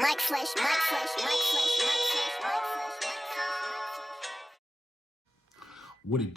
Mike Flesh, Mike Flesh, Mike Flesh, Mike Flesh, Mike Flesh. What it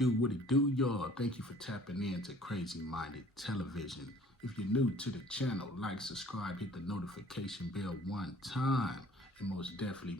do, y'all? Thank you for tapping in to Crazy Minded Television. If you're new to the channel, like, subscribe, hit the notification bell one time, and most definitely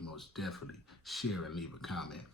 share and leave a comment.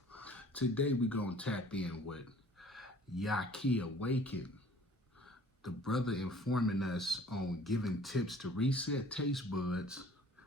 Today we're gonna tap in with Yahki Awaken, the brother informing us on giving tips to reset taste buds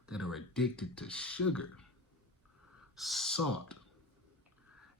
that are addicted to sugar, salt,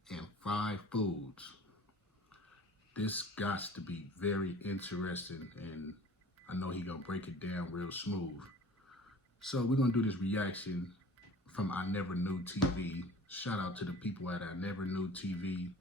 and fried foods. This got to be very interesting, and I know he gonna break it down real smooth. So we're gonna do this reaction from I Never Knew TV. Shout out to the people at I Never Knew TV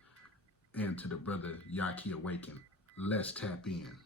and to the brother Yahki Awaken. Let's tap in.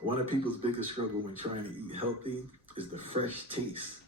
One of people's biggest struggle when trying to eat healthy is the fresh taste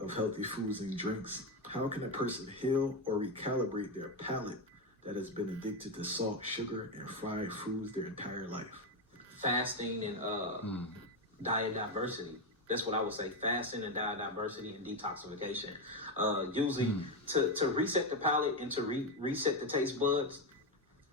of healthy foods and drinks. How can a person heal or recalibrate their palate that has been addicted to salt, sugar, and fried foods their entire life? Fasting and diet diversity. That's what I would say. Fasting and diet diversity and detoxification. Usually to reset the palate and to reset the taste buds,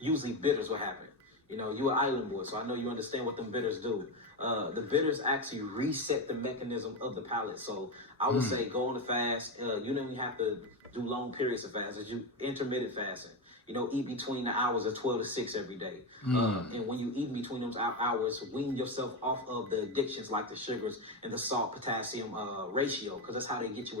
usually bitters will happen. You know, you're an island boy, so I know you understand what them bitters do. The bitters actually reset the mechanism of the palate. So I would say go on a fast. You don't even have to do long periods of fast. It's intermittent fasting. You know, eat between the hours of 12 to 6 every day. And when you eat between those hours, wean yourself off of the addictions like the sugars and the salt-potassium ratio, because that's how they get you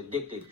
addicted.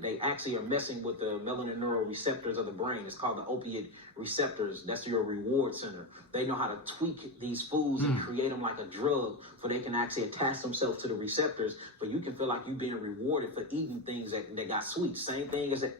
They actually are messing with the melanin neural receptors of the brain. It's called the opiate receptors. That's your reward center. They know how to tweak these foods and create them like a drug, so they can actually attach themselves to the receptors, but you can feel like you're being rewarded for eating things that got sweet. Same thing as that.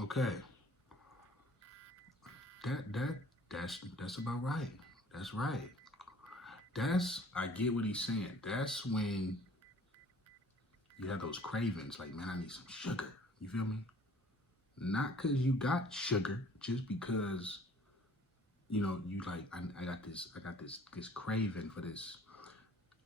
Okay. That's about right. That's right. I get what he's saying. That's when you have those cravings, like, man, I need some sugar. You feel me? Not because you got sugar, just because, you know, you like, I got this craving for this.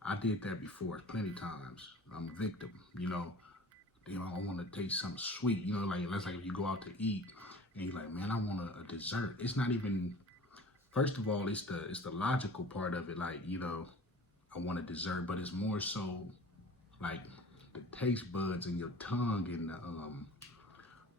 I did that before plenty of times. I'm a victim, you know. I want to taste something sweet, you know, like, let's like if you go out to eat and you're like, man, I want a dessert. It's not even, first of all, it's the logical part of it, like, you know, I want a dessert, but it's more so like the taste buds in your tongue and the,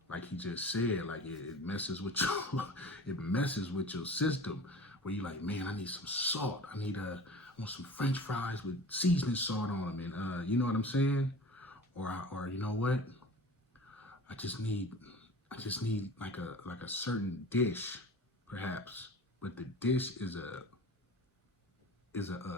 like he just said, like it messes with your system, where you're like, man, I need some salt. I want some French fries with seasoning salt on them, and you know what I'm saying? Or you know what? I just need like a certain dish, perhaps, but the dish is a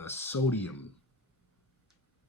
sodium,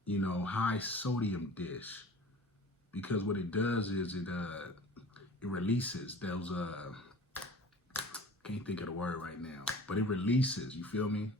you know, high sodium dish, because what it does is it releases those can't think of the word right now, but it releases, you feel me?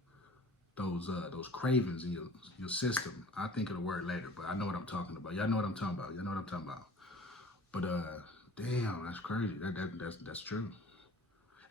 Those cravings in your system. I'll think of the word later, but I know what I'm talking about. Y'all know what I'm talking about. But damn, that's crazy. That's true.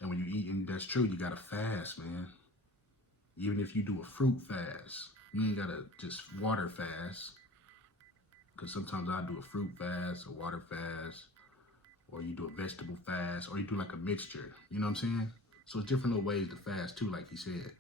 And when you eat, and that's true, you gotta fast, man. Even if you do a fruit fast, you ain't gotta just water fast. Because sometimes I do a fruit fast, a water fast, or you do a vegetable fast, or you do like a mixture. You know what I'm saying? So it's different little ways to fast too, like he said.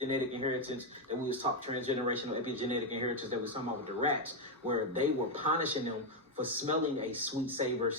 Genetic inheritance that we was talking, transgenerational epigenetic inheritance that we was talking about with the rats, where they were punishing them for smelling a sweet savor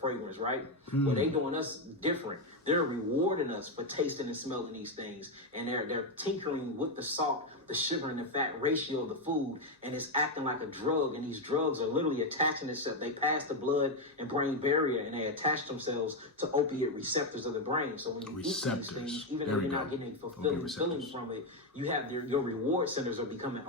fragrance, right? Well, they doing us different. They're rewarding us for tasting and smelling these things, and they're tinkering with the salt, the sugar, and the fat ratio of the food, and it's acting like a drug, and these drugs are literally attaching themselves. They pass the blood and brain barrier, and they attach themselves to opiate receptors of the brain. So when you eat these things, even though you're not getting a fulfilling feeling from it, you have your reward centers are becoming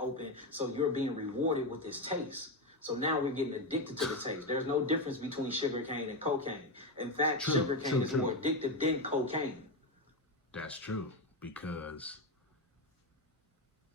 open, so you're being rewarded with this taste. So now we're getting addicted to the taste. There's no difference between sugar cane and cocaine. In fact, sugar cane is more addictive than cocaine. That's true, because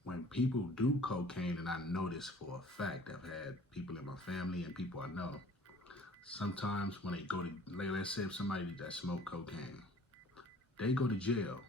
when people do cocaine, and I know this for a fact, I've had people in my family and people I know, sometimes when they go to, let's say if somebody that smoked cocaine, they go to jail.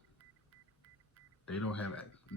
they don't have,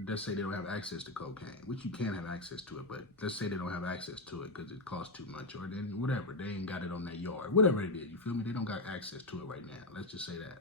let's say they don't have access to cocaine, which you can have access to it, but let's say they don't have access to it because it costs too much, or then whatever, they ain't got it on their yard, whatever it is, you feel me? They don't got access to it right now. Let's just say that.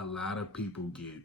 A lot of people get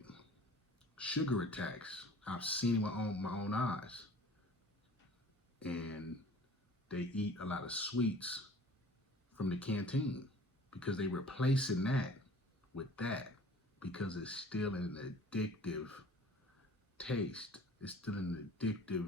sugar attacks. I've seen it with my own eyes. And they eat a lot of sweets from the canteen because they replacing that with that because it's still an addictive taste. It's still an addictive,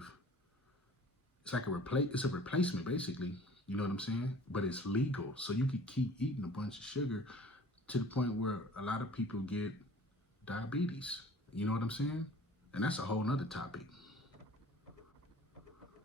it's like it's a replacement basically, you know what I'm saying? But it's legal, so you can keep eating a bunch of sugar to the point where a lot of people get diabetes, you know what I'm saying? And that's a whole nother topic.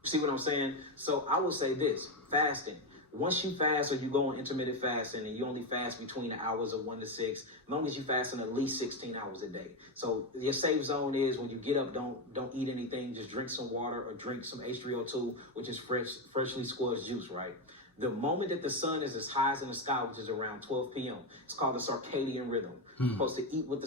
See what I'm saying? So I would say this, fasting. Once you fast or you go on intermittent fasting and you only fast between the hours of 1 to 6, as long as you fasting at least 16 hours a day. So your safe zone is when you get up, don't eat anything, just drink some water or drink some H3O2, which is freshly squeezed juice, right? The moment that the sun is as high as in the sky, which is around 12 p.m., it's called the circadian rhythm. You're supposed to eat with the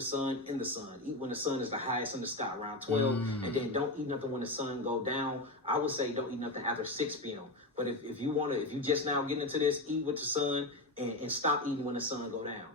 sun, in the sun. Eat when the sun is the highest in the sky, around 12, and then don't eat nothing when the sun go down. I would say don't eat nothing after 6 p.m. But if you just now getting into this, eat with the sun and stop eating when the sun go down.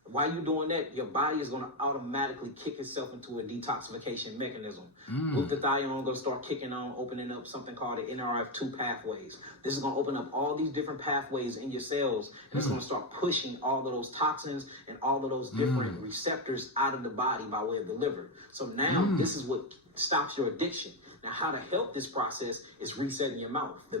While you're doing that, your body is going to automatically kick itself into a detoxification mechanism. Glutathione going to start kicking on, opening up something called the NRF2 pathways. This is going to open up all these different pathways in your cells, and it's going to start pushing all of those toxins and all of those different receptors out of the body by way of the liver. So now this is what stops your addiction. Now, how to help this process is resetting your mouth. The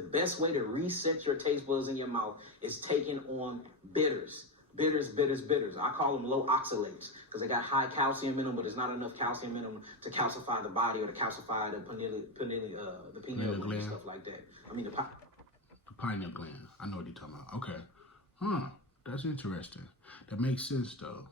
best way to reset your taste buds in your mouth is taking on bitters. Bitters. I call them low oxalates because they got high calcium in them, but there's not enough calcium in them to calcify the body or to calcify the pineal gland and stuff like that. I mean, the pineal gland. I know what you're talking about. Okay. That's interesting. That makes sense, though.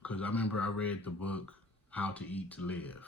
Because I remember I read the book How to Eat to Live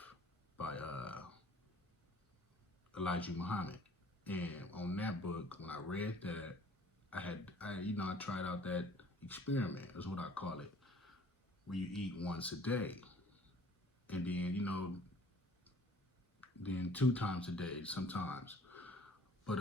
by Elijah Muhammad. And on that book, when I read that, I tried out that experiment, is what I call it, where you eat once a day. And then, then 2 times a day sometimes. But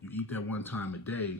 you eat that 1 time a day,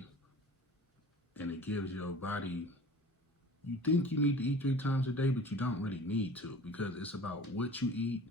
and it gives your body, you think you need to eat 3 times a day, but you don't really need to, because it's about what you eat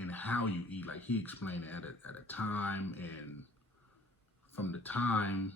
and how you eat. Like he explained it at a time, and from the time,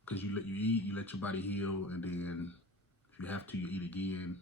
because you eat, you let your body heal, and then if you have to, you eat again,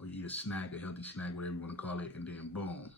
or you eat a snack, a healthy snack, whatever you want to call it, and then boom,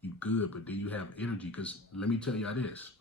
you good. But then you have energy, because let me tell y'all this,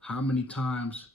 how many times,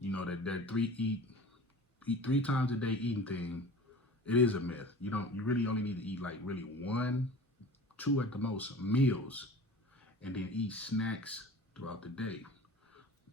that eat 3 times a day eating thing, it is a myth. You really only need to eat like really 1, 2 at the most meals, and then eat snacks throughout the day.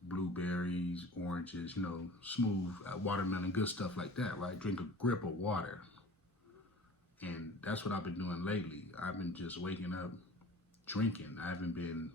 Blueberries, oranges, smooth watermelon, good stuff like that, right? Drink a grip of water. And that's what I've been doing lately. I've been just waking up drinking. I haven't been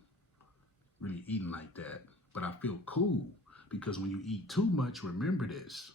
really eating like that. But I feel cool, because when you eat too much, remember this.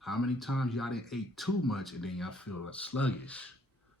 How many times y'all done ate too much and then y'all feel sluggish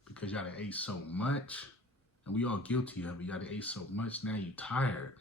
because y'all done ate so much? And we all guilty of it. Y'all done ate so much, now you tired.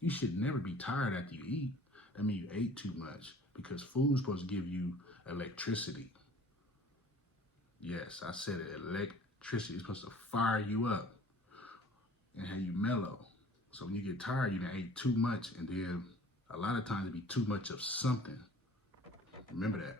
You should never be tired after you eat. That means you ate too much, because food's supposed to give you electricity. Yes, I said it. Electricity is supposed to fire you up and have you mellow. So when you get tired, you done ate too much, and then a lot of times it be too much of something. Remember that.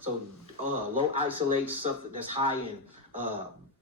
So low isolate, stuff that's high in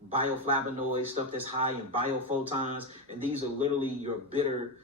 bioflavonoids, stuff that's high in biophotons, and these are literally your bitter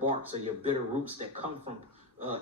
barks or your bitter roots that come from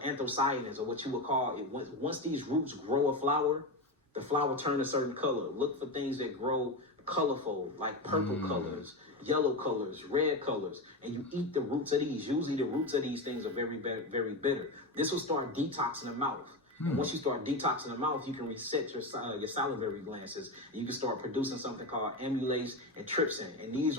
anthocyanins, or what you would call it. Once these roots grow a flower, the flower turns a certain color. Look for things that grow colorful, like purple colors, yellow colors, red colors, and you eat the roots of these. Usually the roots of these things are very, very, very bitter. This will start detoxing the mouth. And once you start detoxing the mouth, you can reset your salivary glands. And you can start producing something called amylase and trypsin. And these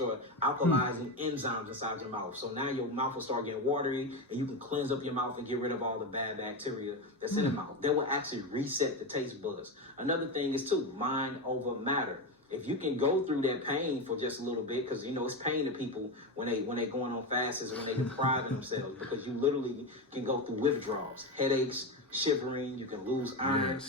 are alkalizing enzymes inside your mouth. So now your mouth will start getting watery, and you can cleanse up your mouth and get rid of all the bad bacteria that's in the mouth. That will actually reset the taste buds. Another thing is, too, mind over matter. If you can go through that pain for just a little bit, because you know it's pain to people when they going on fasts and when they depriving themselves, because you literally can go through withdrawals, headaches, shivering, you can lose iron.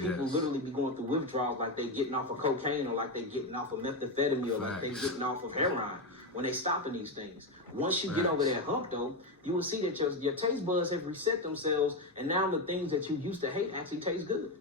People literally be going through withdrawals like they getting off of cocaine or like they getting off of methamphetamine or like they getting off of heroin when they stopping these things. Once you get over that hump though, you will see that your taste buds have reset themselves, and now the things that you used to hate actually taste good.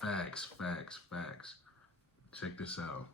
Facts. Check this out.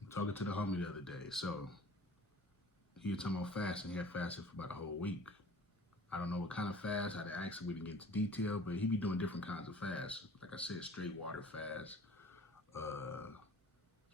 I'm talking to the homie the other day. So he was talking about fasting. He had fasted for about a whole week. I don't know what kind of fast. I had to ask him. We didn't get into detail, but he be doing different kinds of fasts. Like I said, straight water fast.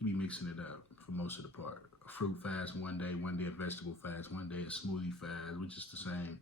He be mixing it up for most of the part. A fruit fast one day a vegetable fast, one day a smoothie fast, which is the same.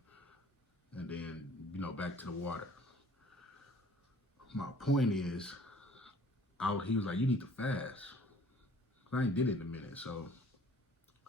And then, you know, back to the water. My point is, he was like, you need to fast. I ain't did it in a minute, so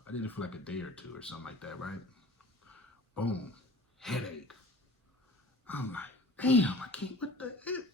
I did it for like a day or two or something like that, right? Boom, headache. I'm like, damn, I can't, what the heck?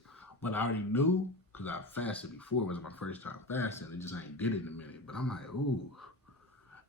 But I already knew, because I fasted before. It wasn't my first time fasting. It just ain't did it in a minute. But I'm like, ooh.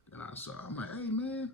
Then I'm like, hey, man.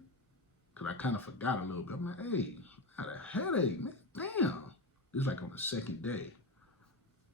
Because I kind of forgot a little bit. I'm like, hey, I had a headache, man. Damn. It's like on the second day.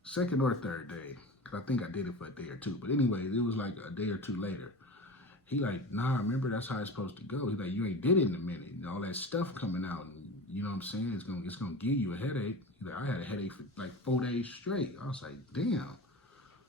Second or third day. Because I think I did it for a day or two. But anyway, it was like a day or two later. He like, nah, remember, that's how it's supposed to go. He's like, you ain't did it in a minute. And all that stuff coming out. And you know what I'm saying? It's gonna give you a headache. He's like, I had a headache for like 4 days straight. I was like, damn.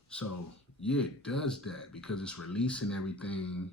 So, yeah, it does that because it's releasing everything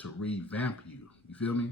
to revamp you. You feel me?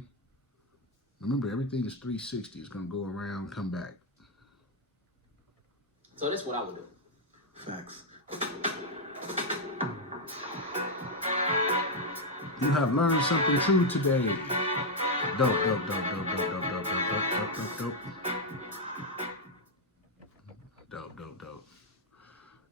Remember, everything is 360. It's going to go around, come back. So that's what I would do. Facts. You have learned something true today. Dope.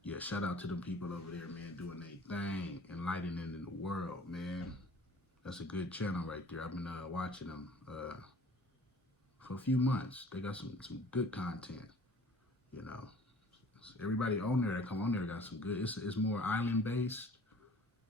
Yeah, shout out to them people over there, man, doing their thing, enlightening in the world, man. That's a good channel right there. I've been watching them for a few months. They got some good content, you know. Everybody on there that come on there got some good. It's more island based.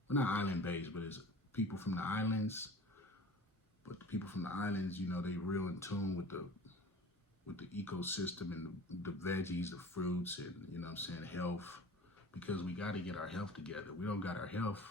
Well, not island based, but it's people from the islands. But the people from the islands, you know, they real in tune with the ecosystem and the veggies, the fruits, and you know what I'm saying, health. Because we got to get our health together. We don't got our health.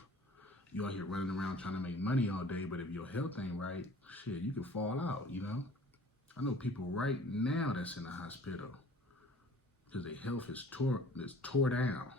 You out here running around trying to make money all day, but if your health ain't right, shit, you can fall out, you know? I know people right now that's in the hospital because their health is tore down.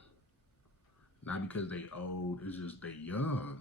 Not because they old, it's just they young,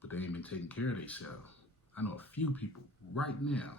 but they ain't been taking care of themselves. I know a few people right now,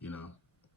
you know,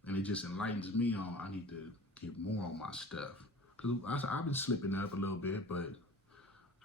and it just enlightens me on I need to get more on my stuff. Because I've been slipping up a little bit, but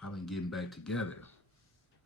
I've been getting back together.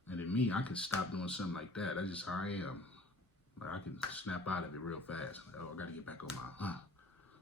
And in me, I can stop doing something like that. That's just how I am. Like I can snap out of it real fast. Like, oh, I got to get back on my,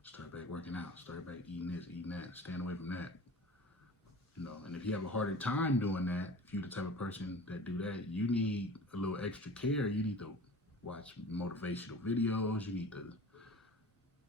start back working out, start back eating this, eating that, staying away from that. You know, and if you have a harder time doing that, if you're the type of person that do that, you need a little extra care. You need to watch motivational videos. You need to,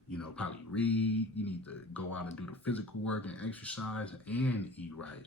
you know, probably read. You need to go out and do the physical work and exercise and eat right.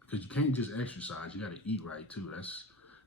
Because you can't just exercise. You got to eat right, too.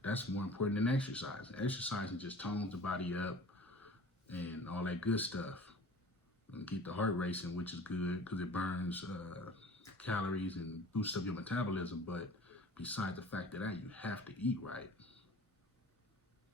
That's more important than exercise. Exercising just tones the body up and all that good stuff. And keep the heart racing, which is good because it burns calories and boosts up your metabolism. But besides the fact that you have to eat right.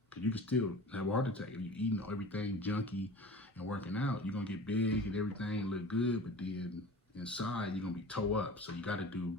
Because you can still have a heart attack if you're eating everything junky and working out. You're going to get big and everything look good, but then inside you're going to be toe up. So you got to do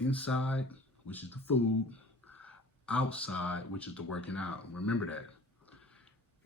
inside, which is the food, outside, which is the working out. Remember that.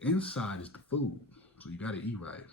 Inside is the food, so you got to eat right.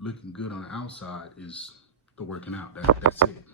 Looking good on the outside is the working out. That's it.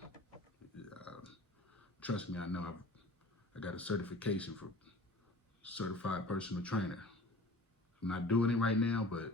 Trust me, I know. I got a certification for certified personal trainer. I'm not doing it right now, but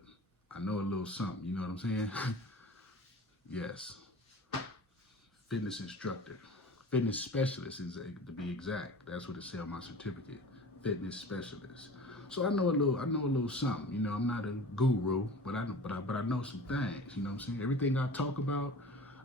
I know a little something. You know what I'm saying? Yes. Fitness instructor. Fitness specialist is to be exact. That's what it said on my certificate. Fitness specialist. So I know a little something. You know, I'm not a guru, but I know some things. You know what I'm saying? Everything I talk about,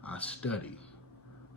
I study.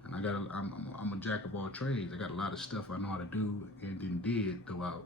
And I'm a jack of all trades. I got a lot of stuff I know how to do and then did throughout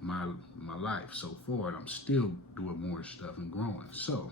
my life so far, and I'm still doing more stuff and growing. So,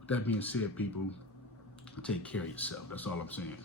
with that being said, people, take care of yourself. That's all I'm saying.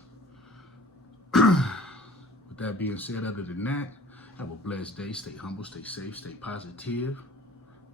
With that being said, other than that, have a blessed day. Stay humble, stay safe, stay positive.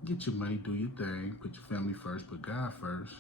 Get your money, do your thing. Put your family first, put God first.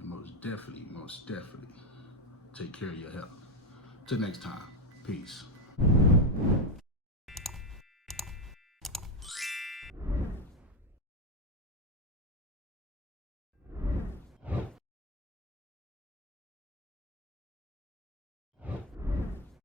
And most definitely, take care of your health. Till next time, peace.